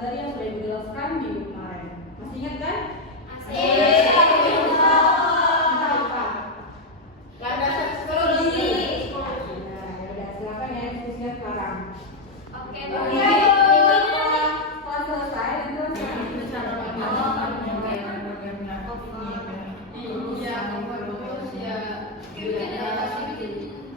materi yang sudah dijelaskan minggu kemarin. Masih ingat kan? Landasan psikologi. Silakan ya diskusinya sekarang. Oke. Setelah selesai,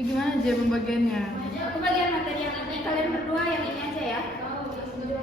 Jadi gimana aja pembagiannya? Aku bagian materi yang nanti kalian berdua yang ini aja ya.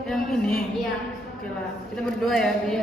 Yang ini? Iya. Oke lah, kita berdua ya, Bi.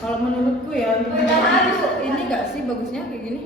Kalau menurutku ya, untuk ini gak sih bagusnya kayak gini?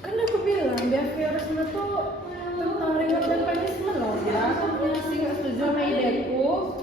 Kan aku bilang behaviorisme tuh tentang reward dan punishment loh ya. Aku sih gak setuju sama ideku.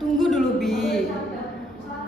Tunggu dulu, Bi.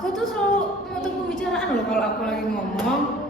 Kau tuh selalu memotong pembicaraan loh kalau aku lagi ngomong.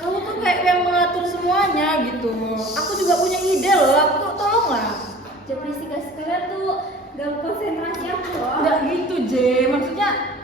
Kamu tuh kayak yang mengatur semuanya gitu. Aku juga punya ide loh, aku tolonglah. Depresi kalian tuh gak konsentrasi aku loh. Nggak gitu, J. Maksudnya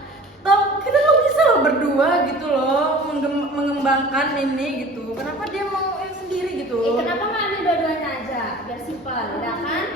kita tuh bisa loh berdua gitu loh mengembangkan ini gitu. Kenapa dia mau yang sendiri gitu? Kenapa nggak ambil dua-duanya aja? Biar simpel, ya kan?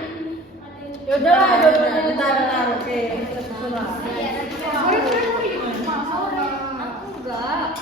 Yaudah lah, dua-duanya bentar, oke. Kita susun lah. Sorry. Aku enggak.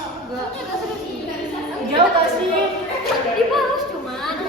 Jauh gak sih? Jadi bagus cuman.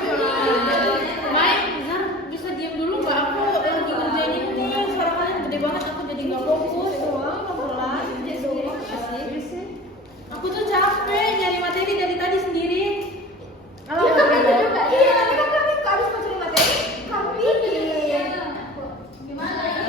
Main, benar bisa diam dulu nggak? Aku lagi ngerjain ini, suara kalian gede banget, aku jadi nggak fokus. Pelan, aku tuh capek nyari materi dari tadi sendiri. Kalau Iya, nggak kan ada. juga. Iya, tapi kan kami habis mencari materi, kamu bikin. Gimana ya?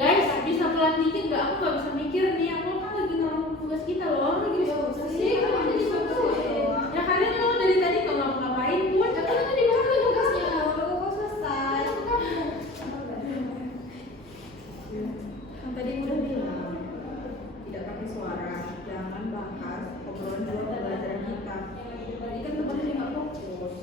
guys, bisa pelan dikit nggak? Aku nggak bisa mikir nih. Aku kan lagi ngelakuin tugas kita loh. Lagi diskusi. Ya kalian lo dari tadi nggak ngapa-ngapain pun. Ya kan tadi baru tugasnya. Baru selesai. Kan tadi udah bilang tidak pakai suara, jangan bahas obrolan di luar pembelajaran kita. Tadi kan teman-teman nggak fokus.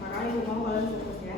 Makanya aku mau kalian fokus ya.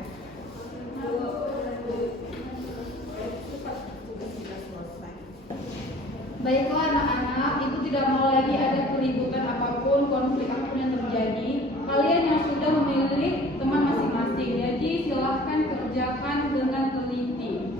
Baiklah anak-anak, ibu tidak mau lagi ada keributan apapun, konflik apapun yang terjadi. Kalian yang sudah memilih teman masing-masing, jadi silahkan kerjakan dengan teliti.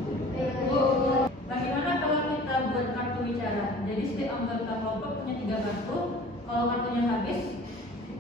Bagaimana kalau kita buat kartu bicara? Jadi setiap anggota kelompok punya 3 kartu. Kalau kartunya habis,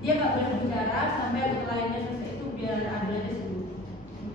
dia nggak boleh bicara sampai anggota lainnya selesai. Itu biar adil aja sih.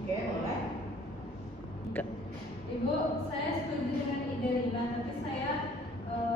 Oke, boleh. Ibu, saya setuju dengan ide Rina, tapi saya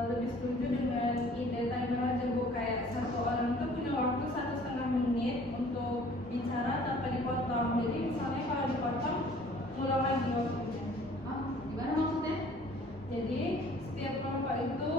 lebih setuju dengan ide timer aja Bu. Kayak satu orang itu punya waktu 1,5 menit untuk bicara tanpa dipotong. Jadi misalnya kalau dipotong, ngulang lagi waktunya. Gimana maksudnya? Jadi setiap kelompok itu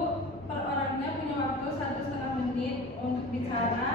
per orangnya punya waktu 1,5 menit untuk bicara,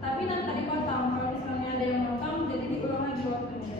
tapi tanpa dipotong. Kalau misalnya ada yang potong, jadi diulang lagi waktunya.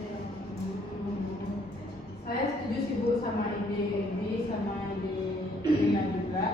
Saya setuju sih Bu sama ide ini sama ide Rina juga,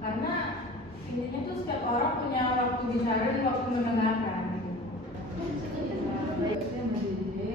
karena intinya tuh setiap orang punya waktu bicara dan waktu mendengarkan. Baiknya menjadi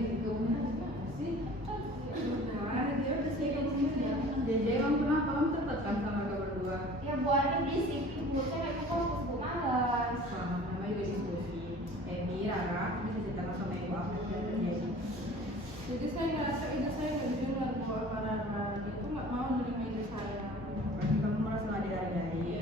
JJ kamu kenapa? Kamu cepet kan sama kita berdua? Ya Bu Ani berisik, Bu. Saya nggak fokus, Bu. Malas. Sama-sama juga diskusi. Emi, Rara, bisa cerita sama Ibu Ahmad dan Jadi. Jadi saya ngerasa ide saya nggak didengar Bu Rara. Itu nggak mau menerima ide saya. Berarti kamu merasa nggak dihargai.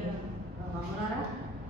Kalau kamu Rara,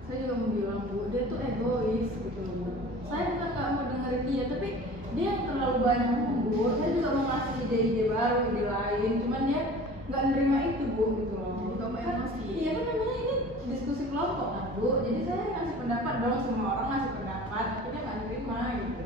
saya juga mau bilang Bu, dia tuh egois gitu Bu. Saya bukan nggak mau dengerin dia, tapi dia yang terlalu banyak ngomong Bu. Saya juga mau ngasih ide-ide baru, ide lain, cuman dia nggak nerima itu Bu gitu loh. Jadi kamu emosi. Iya kan namanya ini diskusi kelompok kan Bu. Jadi saya ngasih pendapat dong, semua orang ngasih pendapat, tapi dia nggak nerima gitu.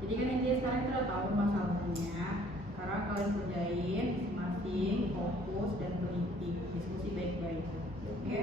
Jadi kan intinya sekarang kita udah tahu masalahnya. Sekarang kalian kerjain masing-masing, fokus dan teliti, diskusi baik-baik. Oke?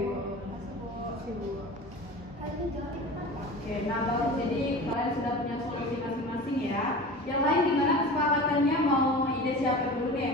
Kalian jawabin apa? Oke, nah bagus. Jadi kalian sudah punya solusi masing-masing ya. Yang lain gimana kesepakatannya, mau ide siapa dulu nih?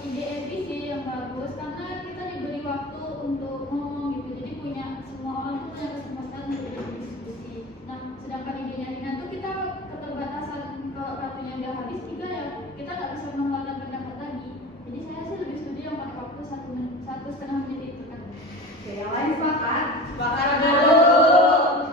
ide NPC yang bagus karena kita diberi waktu untuk ngomong gitu. Jadi punya semua orang tuh punya kesempatan untuk berdiskusi. Nah, sedangkan idenya Nina tuh kita keterbatasan kalau waktunya udah habis juga ya kita nggak bisa mengeluarkan pendapat lagi. Jadi saya sih lebih setuju yang pakai waktu 1,5 menit itu kan. Oke, yang lain sepakat? Sepakat.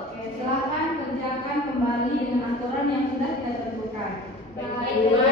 Oke, silakan kerjakan kembali dengan aturan yang sudah kita tentukan. Baik.